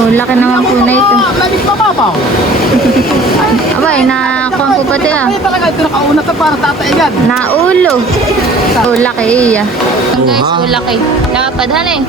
Oh, laki naman po na ito. Labis mababaw. Abay, nakakuha po pati ah. Ay, talaga ito nakauna ka para tataigan. Naulo. Oh, laki iya. Guys, oh, laki. Nakapadhan eh.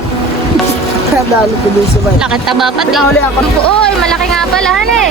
Kaya dalo ko dun sa bay. Laki taba pati. Pinahuli ako. Uy, malaki nga pala, han eh.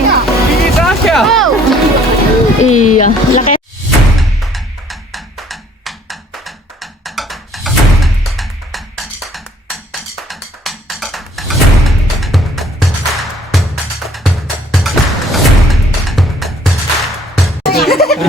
Isa siya. Oh! Iya, laki.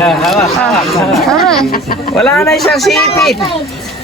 Hawak, hawak. Aray, Wala na siyang sipit.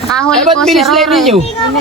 nakahuli Ay, ba't po si bilis na Rory. ninyo?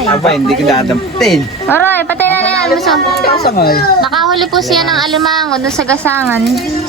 Aba, hindi ko dadamputin. Aray, patay na yan. Gusto. Kasa nga eh. Nakahuli po siya ng alimango doon sa gasangan.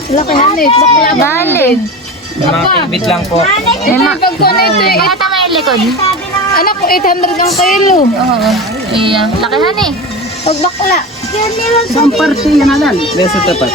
Laki hanit. Dali. Mga kibit lang po. Pakita mo yung likod. Anak ko, 800 ang kilo. Oo. Iya. Lakihan eh. Pag bakla. Isang parsi yan na lang. Beso tapat.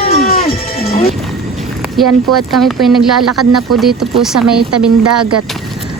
Yan po at kami po yung naglalakad na po dito po sa may tabing dagat.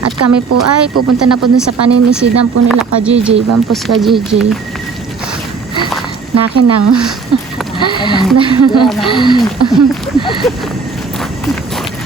At kami po ay pupunta na po dun sa paninisidan po nila ka JJ. Bampos ka JJ. Nakinang.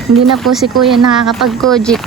Hindi na po si kuya nakakapag-kojik.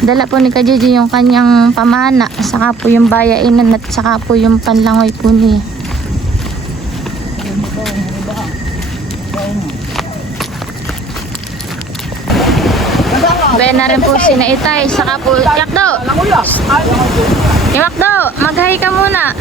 Dala po ni ka JJ yung kanyang pamana. Saka po yung bayainan at saka po yung panlangoy po niya. Baya na rin po si Naitay. Saka po, Yakdo! Yakdo! Mag-hi ka muna.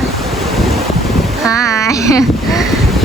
Hi!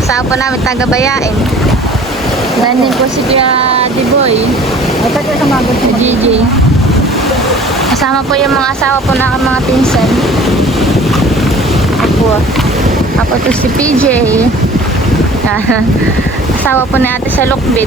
Saka po namin taga-bayain. Nandun po si Kuya Diboy. Si Gigi. Kasama po yung mga asawa po na mga pinsan. Ako to si PJ. Asawa po ni ate sa Lukbit.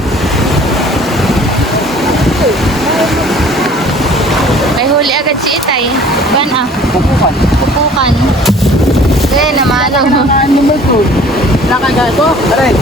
May huli agad si Itay. Ban ah. Pupukan. Pupukan. Eh, namalo. Ano mo ito? Nakagato? Aray.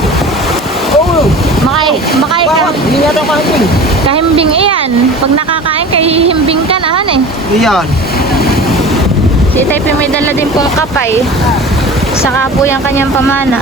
Oo. Makay ka. Hindi nga ito kahimbing. Kahimbing iyan. Pag nakakain, kahihimbing ka na, han eh. Iyan. Si Itay po may dala din pong kapay. Saka po yung kanyang pamana.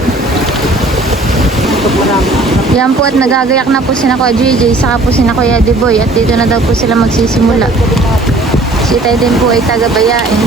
Yan po at nagagayak na po sina Kuya JJ. Saka po sina Kuya Diboy. At dito na daw po sila magsisimula. Si Itay din po ay taga-bayain.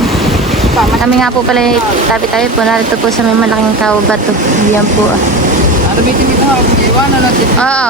Kami nga po pala tabi-tabi po. Narito po sa may malaking kawabato. Yan po ah. Ano bitin-bitin ako? Iwanan natin. Oo.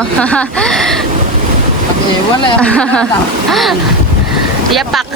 Pag iwala. Yapak.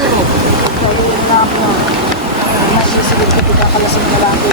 Nasisigil ko kakalasin na lang ito.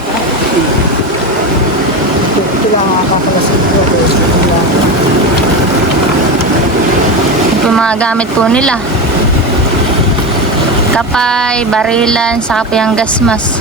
Kailangan kakalasin ko. Yung mga gamit po nila. Kapay, barilan, saka po yung gasmas.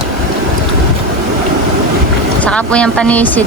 Saka po yung panisid.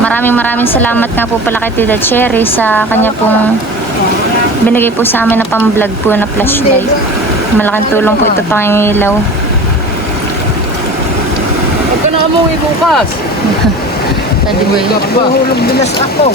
Maraming salamat nga po pala kay Tita Cherry sa kanya pong binigay po sa amin na pang-vlog po na flashlight. Malaking tulong po ito pangingilaw. Huwag ka na umuwi bukas. Pwede ba yun? Mahulog bilas ako.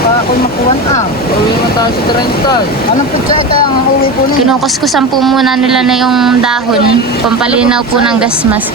Para ako makuwan ang. Uwi mo tayo sa Trenton. Anong pizza kaya ang uwi po niyo? Kinukuskusan po muna nila na yung dahon. Pampalinaw po ng gasmas.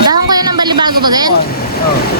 Dahon ko yun ng balibago ba ganyan?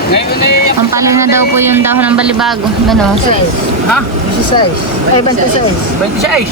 Ngayon eh. Pampalinaw daw po yung dahon ng balibago. Gano'n. Ha? 16. Ay, 26. 26.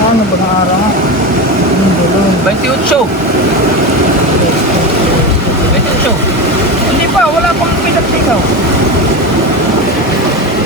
Ano ba ng araw nga? 28. 28. Hindi pa, wala pang pinagsigaw.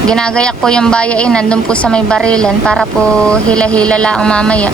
Ginagayak po yung bayain. Nandun po sa may barilan para po hila-hila lang mamaya.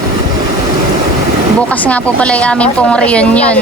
Bukas nga po pala yung aming pong reunion.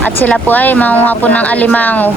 At sila po ay mangunga po ng alimango.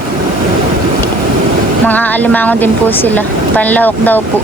Mga alimango din po sila. Panlahok daw po.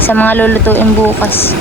Sa mga lulutuin bukas.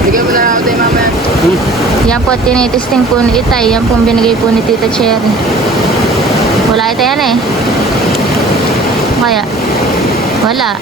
Sige mo na ako tayo mamaya. Yan po tinitesting po ni Itay. Yan po binigay po ni Tita Cherry. Wala ito yan eh. Kaya? Wala.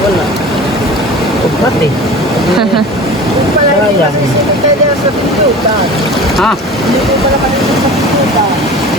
Wala. Upat eh. Sayang. Ha?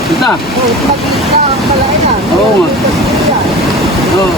Ita? Oo nga. Oo.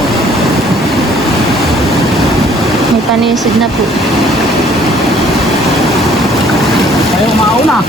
May panisid na po. Ayaw mauna.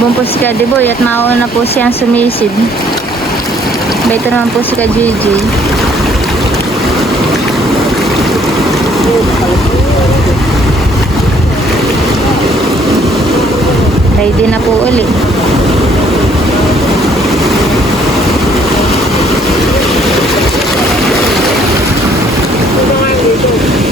Buwan po si Kadiboy at mauna po siyang sumisid. Ito naman po si Ka-JJ. Ready na po ulit.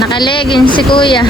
Nakalegin si Kuya.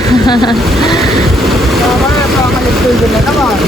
Kaya pangalit-tulog na naman.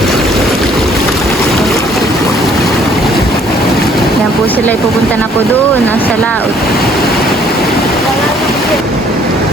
Yan po sila ipupunta na po doon sa laot.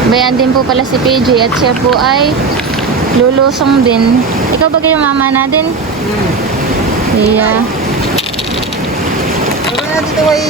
Bayan din po pala si PJ at siya po ay lulusong din. Ikaw ba kayo mama natin? Iya. Kaya dito ay...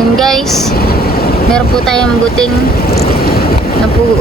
Yan guys. Meron po tayong buting na po.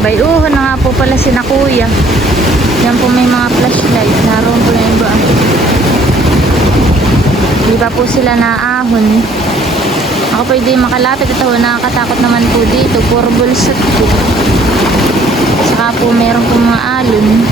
Bayuhan na nga po pala si na Kuya. Yan po may mga flashlight. Naroon po na yung iba. Di ba po sila naahon? Ako po hindi makalapit. Ito nakakatakot naman po dito. Puro bulsot po. Saka po meron po mga alon.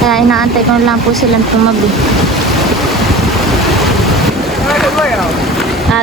Kaya inaantay ko lang po silang tumabi.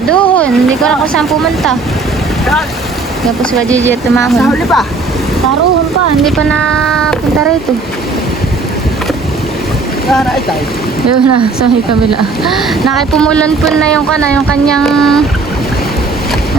Doon. Hindi ko na kung saan pumunta. Kaya po si Kajiji at tumahon. Sa huli pa. Taruhan pa. Hindi pa napunta rito. Kaya ay tayo. Yun na. Sa may kabila. Nakipumulan po na yung kanyang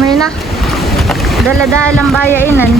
may na. Dala-dala ang bayainan.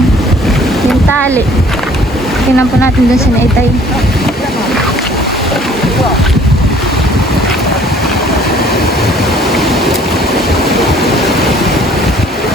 Yung tali. Tingnan po natin dun sa naitay.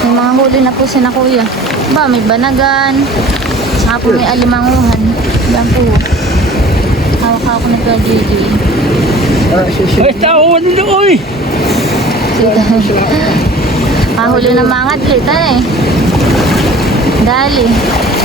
May mga huli na po si na Kuya. Ba, may banagan. Saka po may alimanguhan. Yan po. Hawak ako na kaya JJ. Ay, tao ano na oy! Huli na mga atlet, eh. Dali.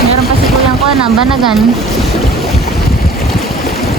Meron pa si Kuya ko na banagan.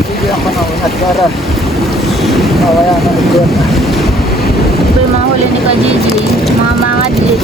Sige ako na unat para. Kaya na ito. Ito yung mga huli ni Ka-JJ. Mga atlet.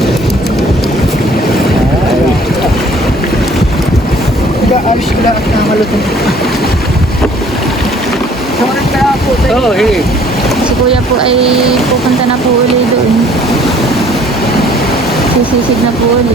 Hindi, alis sila at namalutong. Sumunod kaya po. Oo, eh. Si Kuya po ay pupunta na po uli doon. Sisisig na po uli.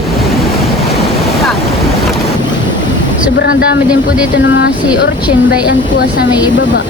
Sobrang dami din po dito ng mga sea urchin. Bayan po sa may ibaba.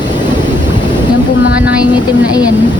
Yan po mga nangingitim na iyan.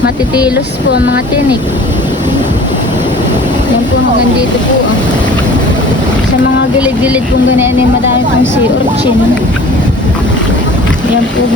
Matitilos po ang mga tinik. Yan po hanggang dito po. Sa mga gilid-gilid pong ganyan ay madami pong sea urchin. Yan po.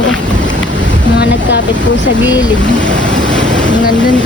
Mga nagkapit po sa gilid. Hanggang dun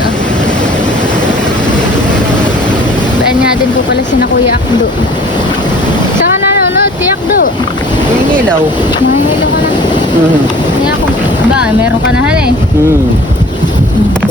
Bayan natin po pala si na Kuya Akdo. Saan ka nanonood, Kuya Akdo? Yung ilaw. Nangihilo ka na. Hindi ako. Ba, meron ka na eh.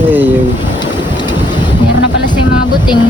Eh, yung Meron na pala sa mga buting.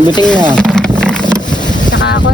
buting na. Saka ako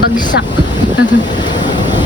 bagsak.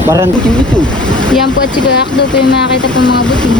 Parang buting ito. Yan po at si Kuya Akdo po yung makakita po mga buting.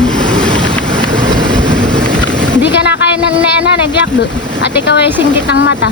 Hindi ka na kaya nanay, Akdo. At ikaw ay singgit ng mata.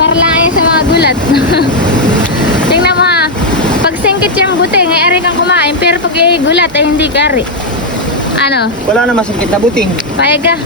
Para lang yan sa mga gulat. Tingnan mo ha. Pag singkit yung buting, ay ari kang kumain. Pero pag gulat, ay hindi ka ari. Ano? Wala na masingkit na buting. Payag ka.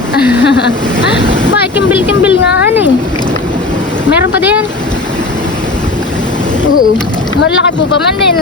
Bakit kimbil-kimbil nga eh. Meron pa din. Oo. Malaki po pa man din.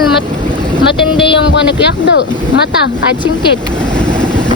Matindi yung kunikyak do. Mata, kahit singkit.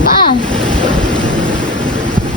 Oo.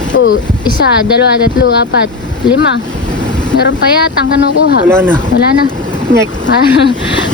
1, 2, 3, 4, 5. Meron pa yata ang kinukuha. Wala na. Wala na. Ngek.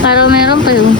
Parang meron pa yun.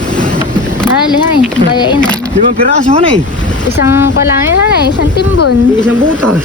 Dali ha eh. Bayain na. 5 piraso na eh. Isang palangin ha eh. Isang timbon. Isang butas.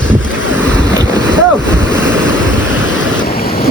Oh!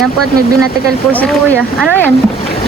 Yan po at may binatikal po si Kuya. Ano yan?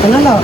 Ano na?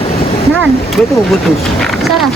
Nan? Beto, butos. Sana?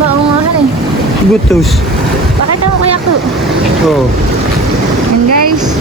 Ba, oo nga eh. Butos. Pakita mo Kuya ko. Oo. Yan guys.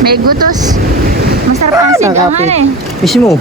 May gutos. Masarap ang sigangan eh. Mismo.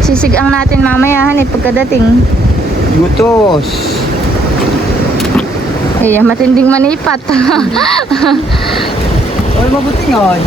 Sisigang natin mamaya eh pagkadating. Butos. Iya, matinding manipat. Ay, mabuti nga.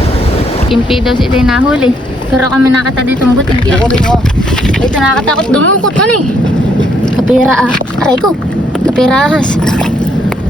Kimpi daw si Itay nahuli. Pero kami nakita dito mabuting. Ako rin ha. Ito nakakatakot dumungkot ano eh. Kapira ah. Aray ko. Kapira ahas.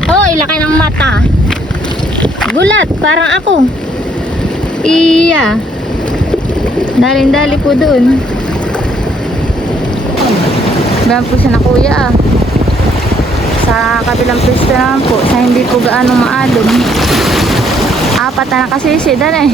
Oh, laki ng mata. Gulat, parang ako. Iya. Dalin-dali po doon. Bayan po siya na kuya ah. Sa kabilang pwesto naman po, sa hindi po gaano maalog. Apat na nakasisid, ano eh.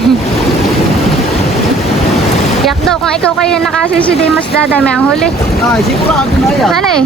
Yak daw, kung ikaw kayo nakasisid, mas dadami ang huli. Ay, sigurado na yan. Ano eh,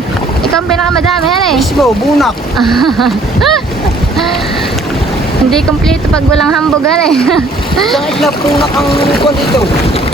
ikaw ang pinakamadami, ano eh. Mismo, bunak. Hindi kompleto pag walang hambog, ano eh. Sangit na punak ang kwan dito.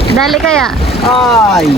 Dali kaya. Ay.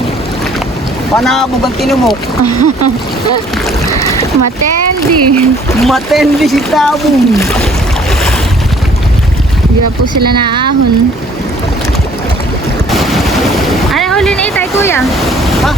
Panabog ang tinumok. Matendi. Matendi si Tabong. Hindi na po sila naahon. Ano huli ni Itay, kuya? Ha?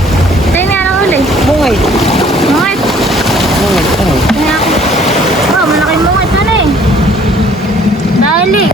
Itay na ano huli? Bungay. Mungit. Bungay. Ano? Kaya ako. Oh, malaking mungit na eh. Dali.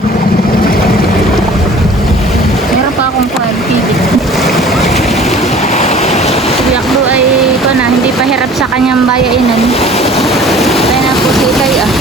Meron pa akong pipit. Si Yakdo ay ko na, hindi pa hirap sa kanyang bayainan. Kaya na po si Itay ah.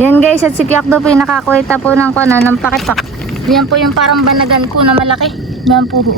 Yan guys, at si Yakdo po yung nakakuwita po ng kuana ng pakipak. Yan po yung parang banagan ko na malaki. Yan po ho.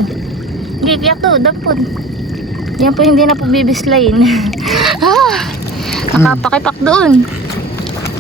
Hindi, Yakdo, dapod. Yan po hindi na po bibislayin. Nakapakipak doon.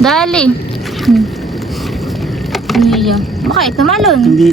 Dali. Iya. Bakit? Tumalon. Hindi.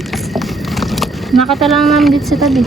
Nakatalang namin dito sa tabi.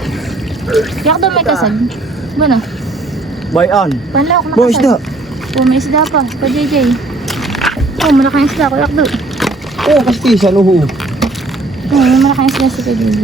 Yakdo may kasag. Ano? Bayan. Panlawak na Boys kasag. na. Oh, may isda pa. Pa JJ. Oh, malaking isda ko. Yakdo. Oh, kastisan. Oh, may malaking isda si pa JJ.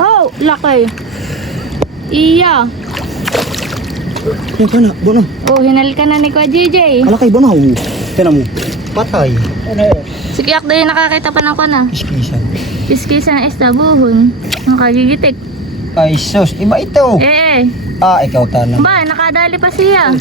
Oh, laki. Iya. Yan ka na. Bono. Oh, hinal ka na ni Kwa JJ. Alakay ba na? Tinan mo. Patay. Ano yun? Si Yakdo yung nakakita pa ng ko na. Iskisan. Kiskisa ng isda, buhon. Nakagigitik. Ay, sus. Iba ito. Eh. Ah, ikaw tanong. Ba, nakadali pa siya.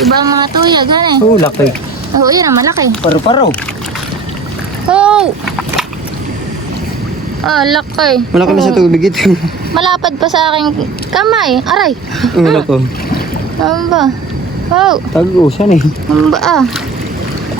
Iba ang mga tuyag, gani. Oh, laki. Oh, yun ang malaki. Paro-paro. Oh! Ah, laki. Malaki na sa tubig ito. Malapad pa sa aking kamay. Aray. Wala ko. Ano ba? Oh, Tag-usan eh. ano ba ah?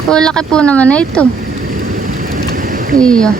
Oh, laki po naman na ito. Iya.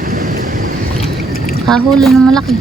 Hahuli ng malaki.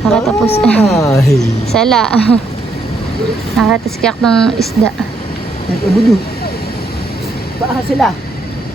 Nakatapos. Ay. Sala. Nakatapos kayak ng isda. Nag-abudo. Baka sila.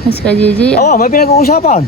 Mas ka Gigi. Oo, may pinag-uusapan.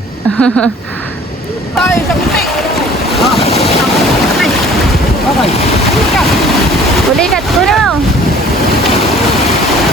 Tayo sa puti. Okay. Pulikat po no.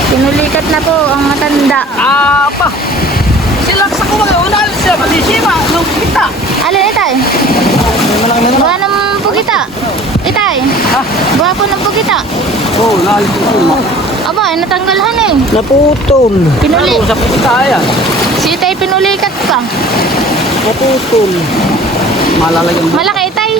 Pinulikat na po ang matanda. Apa? Sila sa kumaga, unal sila masisima nung kita. Alin itay? Buha ng pugita. Itay. Buha po ng pugita. Oo, nalito. Aba, natanggalhan eh. Naputol. Pinuli. Sa puta yan. Si itay pinulikat pa. Naputol. Malalagyan mo. Malaki itay.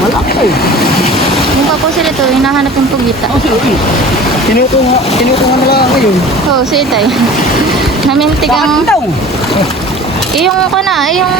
Malaki. Yung pa po sila to, hinahanap yung pugita. Oh, sige. Tinutungan nila ngayon. Oo, si itay. Namintig Bakit ang... daw? Yung ko na, yung...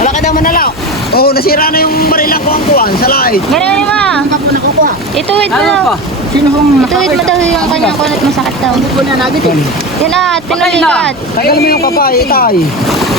Malaki daw manalaw. Oo, nasira na yung barila ko ang kuwan sa lahit. Ganun yun ma. Hindi ka po nakukuha. Ituwid mo. Sino hong Ituwid mo daw yung kanyang kunat masakit daw. Ano po na nagitin? Yun at, pinulikat. Tagal mo yung kapay, itay.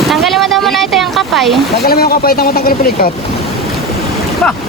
Tanggalin mo daw muna ito yung kapay. Tagal mo yung kapay, tanggal yung pulikat.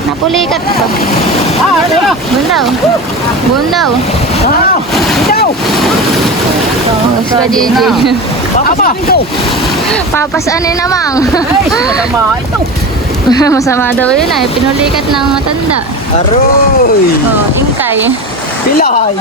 Napulikat pa. Ano na? Bundaw. Bundaw. Ah, ikaw! Oh, sa Gigi. Apa? Papasanin namang. Ay, masama ito. Masama daw yun ay. Pinulikat ng matanda. Aroy! Oh, tingkay. Pilay!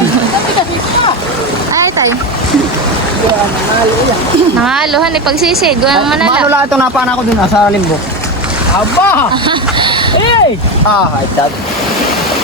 Ay, tay. Nangaluhan ni pagsisid. Walang Mano manala. lang ito napana ko dun sa limbok. Aba! Eh! Ah, ito.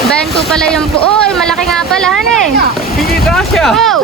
Bayan ko pala yung po. Oh, malaki nga pala, han eh. Hindi ka siya. Oh!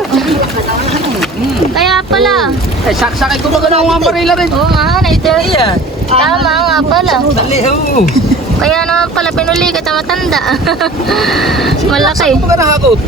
Kaya pala. Eh, sakit ko ba gano'n ang barila rin? Oo nga, han. Ito. Iya. Tama nga pala. Dali, oh. Kaya naman pala pinuli ka matanda. Malaki. Saan ko ba nahakot?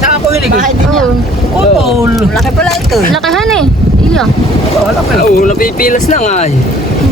Saan ako hilig? Oo. Utol. Laki pala ito. Lakihan eh. Iya. Wala pala. Oo, napipilas lang ay.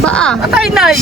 Baa. Atay, nay!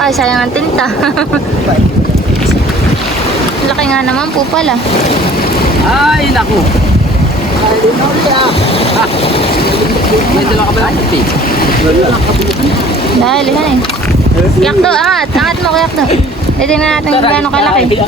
Ay, sayang ang tinta. Laki nga naman po pala. Ay, naku. Ay, dinuli ah. Dito lang ka ba natin? Dahil yan eh. Yakdo, angat. Angat mo, yakdo. Titignan natin kung gaano kalaki.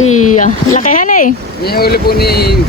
Iya. Lakihan eh. Nihuli po ni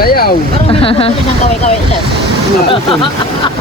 Bayaw.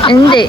Hindi.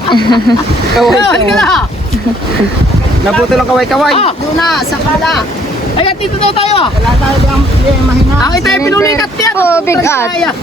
Kaway na! Nabuto lang kaway-kaway. Doon na, sa kala. Ay, dito daw tayo. Wala tayo ang mahina. Ang ito ay pinulikat yan. Oo, bigat.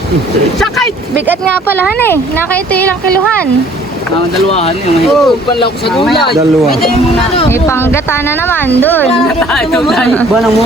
Sakay! Bigat nga pala, han eh. Nakaito ilang kiluhan. Ang dalawahan yung mahina. Panla ko sa gulay. Dalawa. May panggata na naman doon. Ito tayo. Banang mo?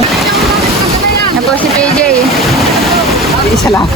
Ako si PJ. Isa lang.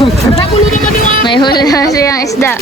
May huli na siyang isda.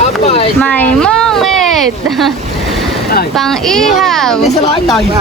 Apay. May mongit. Pang-ihaw. Isa lang tayo.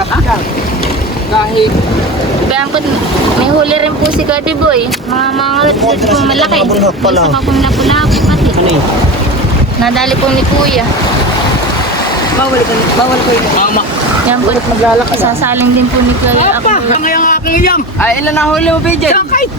Kahit. Kaya po, may huli rin po si Kati Boy. Mga rit-rit po malaki. May saka pong lapu-lapu pati. Nadali po ni Kuya. Bawal ko yun. Mama. Yan po, sasaling din po ni Kuya. Ngayong aking iyang. Ay, ilan ang huli mo, BJ? Sakay.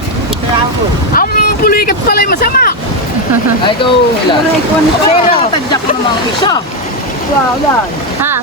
Ang pulikat pala yung masama. Ay, ito ilan? Pero, tadyak ko naman ang isa. Wow, yan. Ha?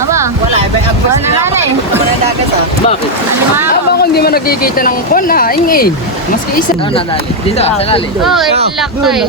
Aba? Wala, may agpas Wala na eh. Wala dagat ah. Bakit? Lima. Aba kung hindi mo nakikita ng kon ha, ingay. Maski isa. Nalali. Dito, sa lali. Oo, ilak to eh.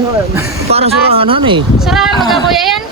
Para surahan eh. Surahan mo ka Kuya yan?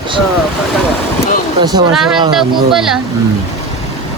Surahan daw po pala.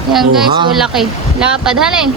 Yan guys, laki. Lapadhan eh.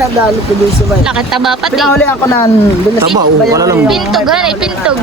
Dali ko din sa bay. Laki taba pati. Pinahuli ako ng bilas. Taba, wala lang. Pintog han eh, pintog.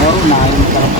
Oo, nahin mo talaga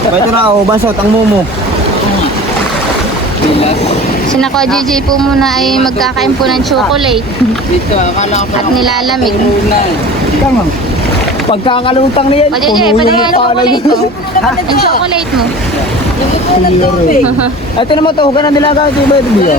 ito na, basot ang mumo. Sina ko JJ po muna ay magkakain po ng chocolate. Dito, akala ko At nilalamig. Tama. Pagkakalutang niya, O JJ, pwede nga chocolate mo. Yung chocolate mo. Ito naman to, huwag ka na nilaga. Ito ba ito biya?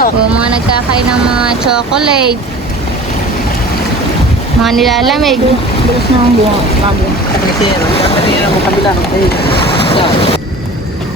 O mga nagkakain ng mga chocolate. Mga nilalamig. Bilis na ang buha.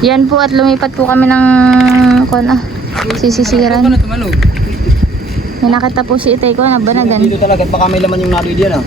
Yan po at lumipat po kami ng sisisiran. May nakita po si Itay ko na banagan. Dito talaga, baka may laman yung naloy diyan ah.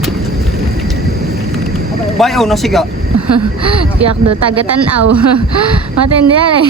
Bayaw, nasiga. Yakdo, taga-tanaw. Matindi yan eh.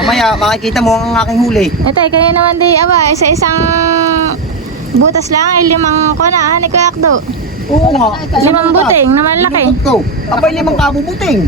Mamaya, makikita mo ang aking huli. Itay, kanya naman di, aba, isa-isang butas lang ay limang kona, ni Kuya Yakdo. Oo nga. Limang buting na malaki. Ko. Abay, limang kabubuting.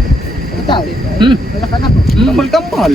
Kampal-kampal.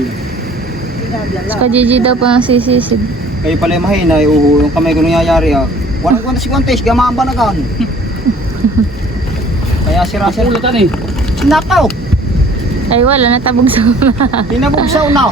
Sa Gigi daw po ang sisisig. Kayo pala yung mahina, yung kamay ko nangyayari ah. Walang kwenta si Quantes, gamaan ba na gan? Kaya sira-sira. Ulutan eh. Nakaw! Ay wala, natabog sa Tinabugsaw na.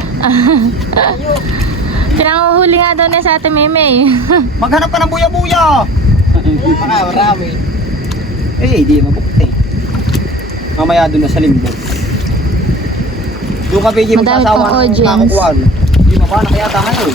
Pinanguhuli nga daw niya sa ate Meme. Maghanap ka ng buya-buya. Marami. Eh, di mabukti. Mamaya doon na sa limbo. Doon ka PG Madami magsasawa pong ng audience. nakakuhaan. Di mabana kaya tayo.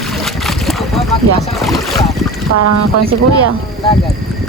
Yeah. Parang kon si Kuya.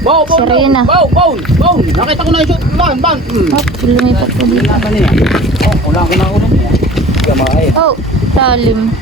Bow, Si Reyna. bow. Nakita ko na yung shoot. Ban. Oh, lumipat po dito. Oh, wala ko na ulo niya. Gamay. Oh, talim.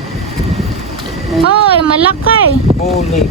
Hoy, malaki. Huli.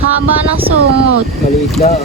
Haba ng sungot. Maliit na.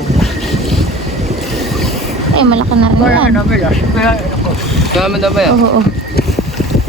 Ay, malaki na rin yan. Kaya mo daw ba yan? Oo.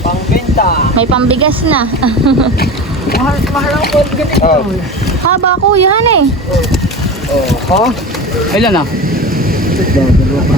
Pangbenta. May pambigas na. Mahal ako ganito. Haba Kuya, han eh. Oh. Ilan na?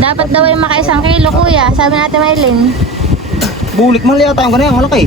Dapat daw ay maka-1 kilo Kuya. Sabi natin Maylin. Bulik man liya tayong ganyan, malaki.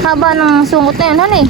Haba ng sungot na yun, han eh.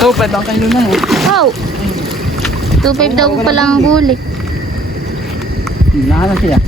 So, 5 ang kilo na eh. Oh. 2.5 daw po palang bulik. Nakahan siya.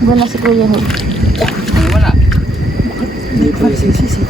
Wala si Kuya ho. Wala. Hindi pa sisisi.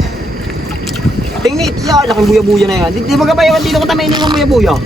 Tingnan, laking buya-buya na yan. Di ba kabayawan dito ko tamay ng buya-buya?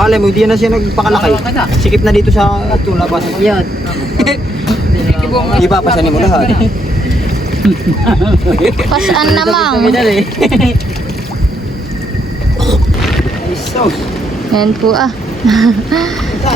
Malay mo, hindi na siya nagpakalaki. Sikip na dito sa ito, labas. Yan. Ipapasanin mo lahat. Pasaan namang. Isos. Yan po ah.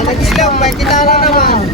Nag-islaw, may kitara naman.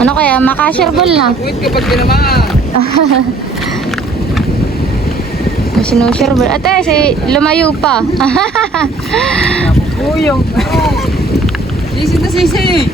Ano kaya? Makasherbol na. Wait kapag tinamaan. Sinusherbol. Ate, si lumayo pa. Buyong. Sisi na sisi.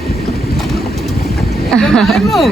Kamain mo.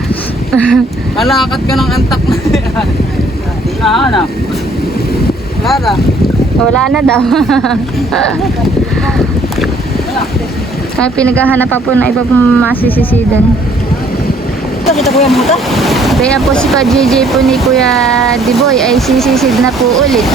Alakat ka ng antak na yan. Hinahanap. Lara. Wala na daw. Kaya pinaghahanap pa po na iba pong masisisidan. Kita ko yung muta. Kaya po si JJ po ni Kuya Diboy ay sisisid na po ulit.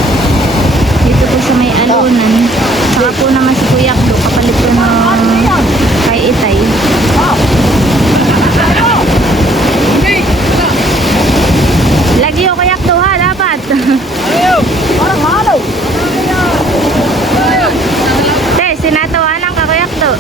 Dito po sa may alunan. Saka po naman si Kuya Kdo kapalit po ng kay Itay. Lagi o Kuya Kdo ha, dapat. Parang halo. Te, sinatawanan ka Kuya Kdo.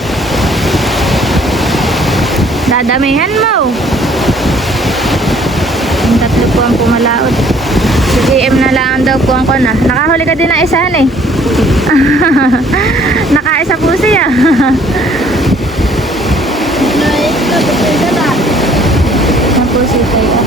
Dadamihan mo. Yung tatlo po ang pumalaot. Si JM na lang daw po ang na. Nakahuli ka din ng isahan eh. Nakaisa po siya. Yan po si Tayo.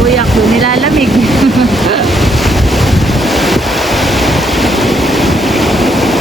Uyak doon nilalamig.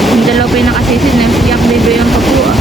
Yung dalawa po yung nakasisid na yak bebe yung kapua.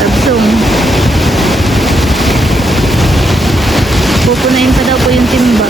Tabsong. Pupunayin pa daw po yung timba.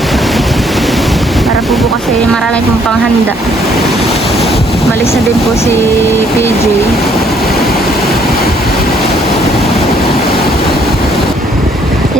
Para po kasi marami pong panghanda. Malis na din po si PJ.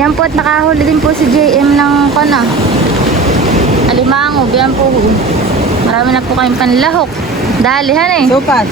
Yan po at nakahuli din po si JM ng kana. Alimango, yan po. Marami na po kayong panlahok. Dalihan eh. Sopas.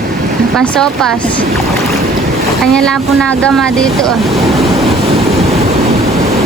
Pansopas. Kanya lang po nagama dito ah.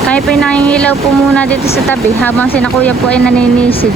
Kaya po yung nangingilaw po muna dito sa tabi habang si na kuya po ay naninisid.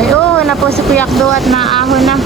Ay oo, na po si Kuya Kdo at naahon na.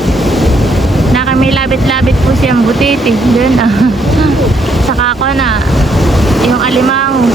Kami labit-labit po siyang butiti. Doon ah. Saka ako na yung alimango.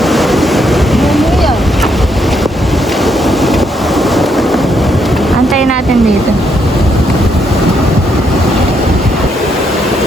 Antayin natin dito.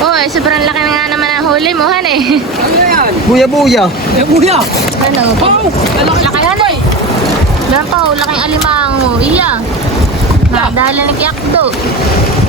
Oh, sobrang laki na nga naman ang huli mo, han eh. Ano yan? Buya-buya. Eh, buya. Ano? Oh, lalaki Laki han eh. Doon pa, laking alimango. Iya. Dahil na nag-yakdo.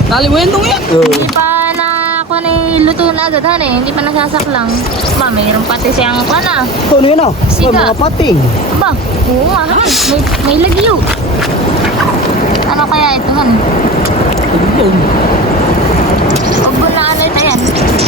Tali mo yan dong yan. Hindi pa na ako na luto na agad, han eh. Hindi pa nasasaklang. Ba, mayroon pati siyang kana. Ano yun ah? Siga. Mga pating. Ba, oo nga, han. May lagyo. Ano kaya ito, han? Huwag mo na ano ito yan.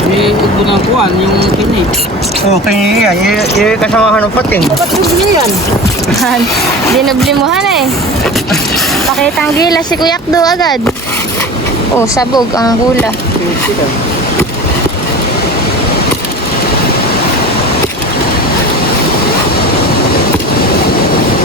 May ugbo ng kuwan, yung kinig. Okay yan. Yung kasamahan ng pating. Ba't ugbo yan? Dinubli mo, han eh. Pakitang gila si Kuya Kdo agad. Oh, sabog ang gula.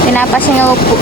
Pinapasingaw po.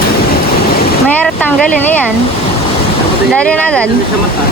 Mahirap tanggalin yan. Dali na agad. Sa mata.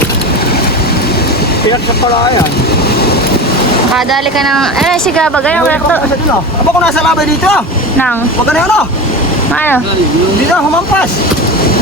Pinaksa pala yan. Nakadali ka ng... Eh, siga bagay ang Kuya Kdo. Aba ko nasa labay dito ah. Nang, Huwag ka na yun ah. ano? Dito ah, humampas.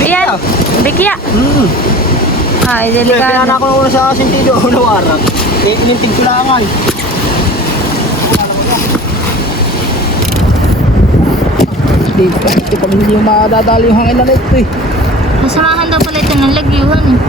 Iyan, bikya. Ay, Kaya delikado. na ako una sa sentido unang araw. Inintig ko lang ay. Pag hindi yung madadali yung hangin na ito eh. Masamahan daw pala ito ng lagyuhan eh.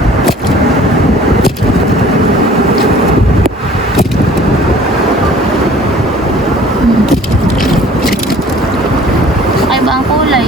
Ay ba ang kulay?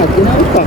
Ah, tinaot pa.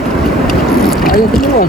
Ayaw ko mo.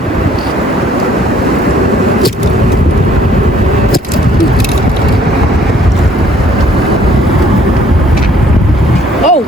Oh!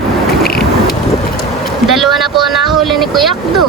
Dalawa na po nahuli ni Kuya Kdo.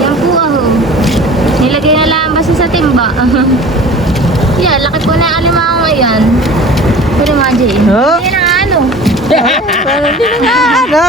Yan po aho. Nilagay na lang basta sa timba. Yan, laki po na yung alimango yan. Pero nga, Jay. Huh? Hindi na ano. Parang di na nga, ano?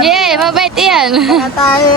Yeah, mabait yan. Mga tayo.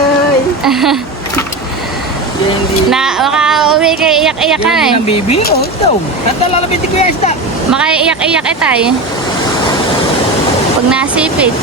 Na, makauwi kay iyak-iyak ka Yan eh. ang baby. Oh, ito. Kata lalapit ko yung isda. Makaiyak-iyak itay. Pag nasipit.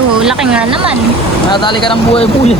Oo, laki nga naman. Natali ka ng buhay-buhay.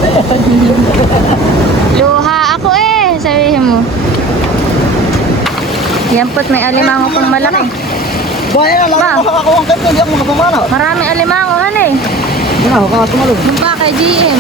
Luha ako eh, sabihin mo. Yan po't may alimango pang malaki. Buhay na lang. Ba? Makakakuha ang kapito. Hindi ako makapamana. Maraming alimango, han eh. Yan ako, kakatumalog. Yung pa kay GM.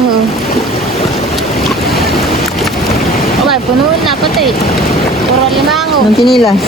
Oo. Okay, puno na pati. Puro alimango. Nung kinilas.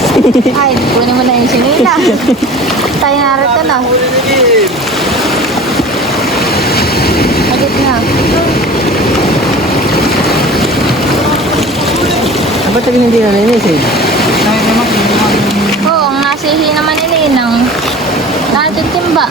Ay, kunin mo na yung sinila. Tayo narito na. Agad na. Ba't sabihin hindi na nainis eh? Oo, ang nasihi naman ni Ninang. Natin timba.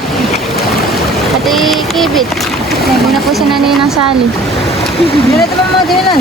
Pati kibit. Hindi na po si Ninang sali. Hindi na ito pa mga dinan.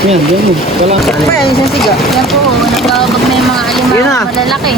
Yan, yan mo. Wala ka. Pa yan, isang siga. Yan po, nagbabag na yung mga Yun na. alimango malalaki.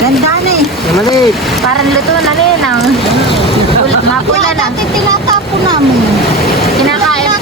Ganda na eh. Yan, maliit. Parang luto na Ninang. Mapula na. Dati tinatapo namin. Kinakain.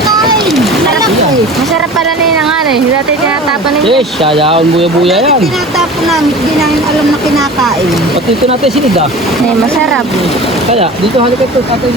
Malaki. Masarap pala Ninang nga eh. Dati tinatapon ninyo. Yes, sayaan buya-buya yan. Tinatapo namin. Hindi namin alam na kinakain. Pati ito natin sinid ah. Eh, masarap. Kaya, dito halika ito. Tatay.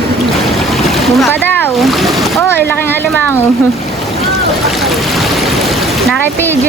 Bumpa daw. Oh, ay laking alimango. Na kay PJ.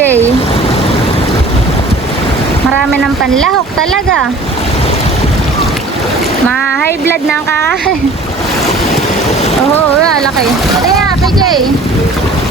Marami ng panlahok talaga. Ma-high blood na ang kakain. Oo, laki. Ito nga, PJ.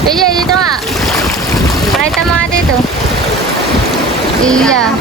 PJ, dito nga. Pakita mo nga dito. Iya.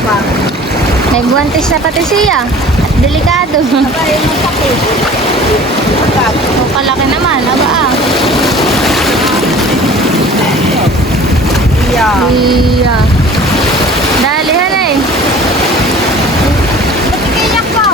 May guwantes na pati siya. At delikado. Oh, kalaki naman. Aba ah. Iya. Dalihan eh. Iyak pa.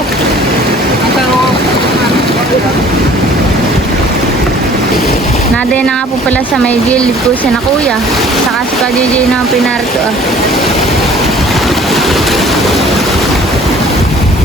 Naday na nga po pala sa may gilid ko siya na kuya. Saka si KJJ na ang pinarito ah.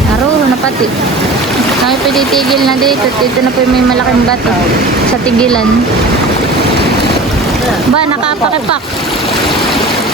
Naroon na pati. Kami pwede na dito. Dito na po may malaking bato sa tigilan. Ba, nakapakipak.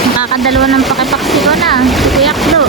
Nakakadalawa ng pakipak siguro na. Si Kuya Klo.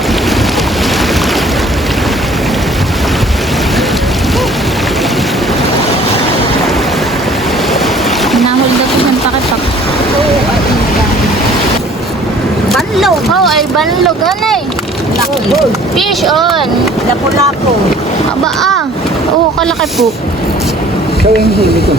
Nahul daw po siyang pakipak. Banlog. Oh, ay banlog. Ano eh? Fish on. Lapo-lapo. Aba ah. Oo, kalaki po. Ikaw yung huli ko.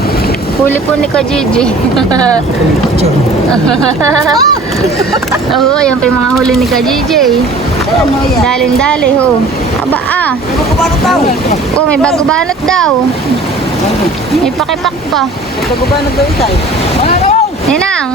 Huli po ni KJJ. Oo, yan pa yung mga huli ni KJJ. Ano yan? Dalin-dali ho. Aba ah. Ano tao? Oh, may bago banot daw. May pakipak pa. Bago ba nag-gawin Ninang.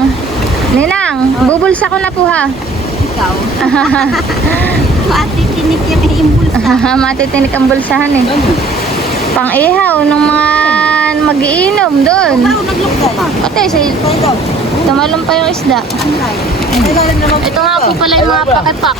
Ninang, bubulsa ko na po ha. Ikaw? Pati tinik yung bulsa. Matitinik ang bulsahan eh. Pang-ihaw ng mga mag-iinom doon. Ano naglukay? Ate, tumalong pa yung isda. Ito nga po pala yung mga pakipak.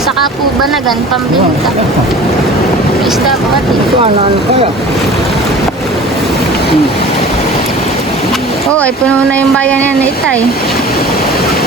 Saka po banagan, pambinta. Isda po ate. Ano kaya? Oh, ay puno na yung bayan yan ni Itay.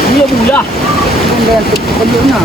Buya-buya. Hindi yan. Pagyo na.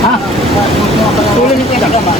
Ha? Tuloy ni Kuya ba?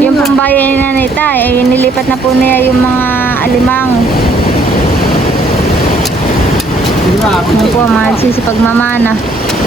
Yung pong bayan ni Itay, ay nilipat na po niya yung mga alimang. Ano po, mahal siya sa pagmamana.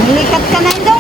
Nilikat ka na ito?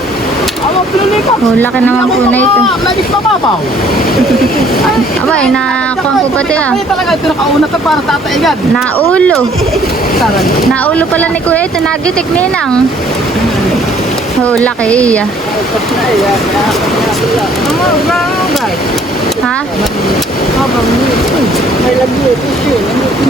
Ano, pinilipat? Oh, laki naman po na ito. Lagis mababaw. Abay, nakuha po pati ah. Kaya talaga ito nakauna ka para tataigan. Naulo. Naulo pala ni Kuya ito, nagitik Ninang. Oh, laki iya. Ha?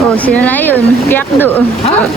Oh, sino na yun? Piyakdo. Ha?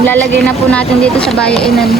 Lalagay na po natin dito sa bayainan.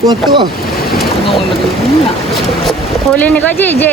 Kuwanto ah. Huli ni Kuya JJ.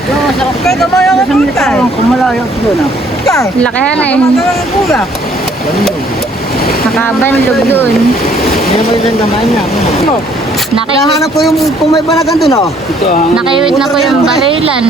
Kaya kamaya ka doon tayo. Kung malayo doon ah. Lakihan eh. Kamaya kuya. Nakabanlog doon. Yan po yung kamay niya. Nakiwit, Nahanap ko yung kung may banagan doon oh. Ito ang... nakiwit na po yung barilan.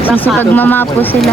Kasi pagmamapo sila.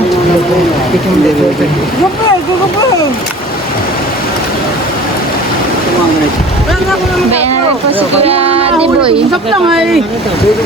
Bayan na rin po si Kuya Diboy. Usap lang ay.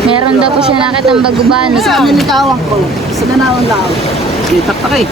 Meron daw po siya nakitang bagubano. Nanitawang ko. Sa nanawang lao. Taktak eh.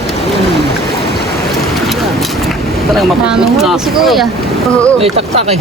Talagang Maraming mapupunta. huli si Kuya. Oo. May taktak eh.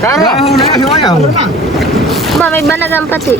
Ba, may banagang pati.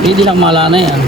Hindi lang malana yan.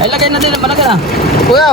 Ay, lagay na din ang banagan ah. Kuya,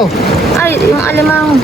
Ay, yung alimang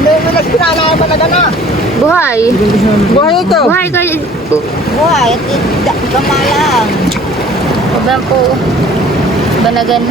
Hindi mo nagpinala ang banaga na. buhay. Buhay ito. Buhay kayo. Buhay. Kamalang. Wala po. Banagan.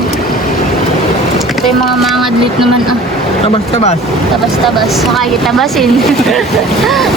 Ito yung mga mangadlit naman ah. tabas. Tabas-tabas. Saka tabasin.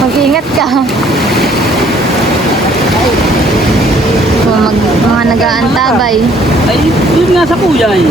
Mag-ingat ka. Mga nag-aantabay. Ay, yun nga sa kuya eh.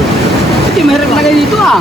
Hindi, mahirap lagay dito ah.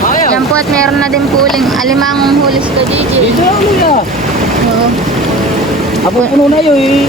Ayaw. Yan po at meron na din puling alimang huli si Gigi. Dito lang kuya. Oo. Apo puno na yun eh.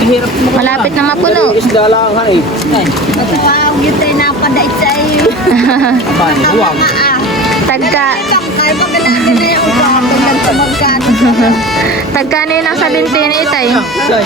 Mahirap mo. Malapit na mapuno. Isda lang ha eh. Ay, Wow, yun tayo napadait sa iyo. abay, huwag. Tagka. Kaya magalang na yung usapan ng tumagkat. Tagka na yun ang salintin itay. Ay.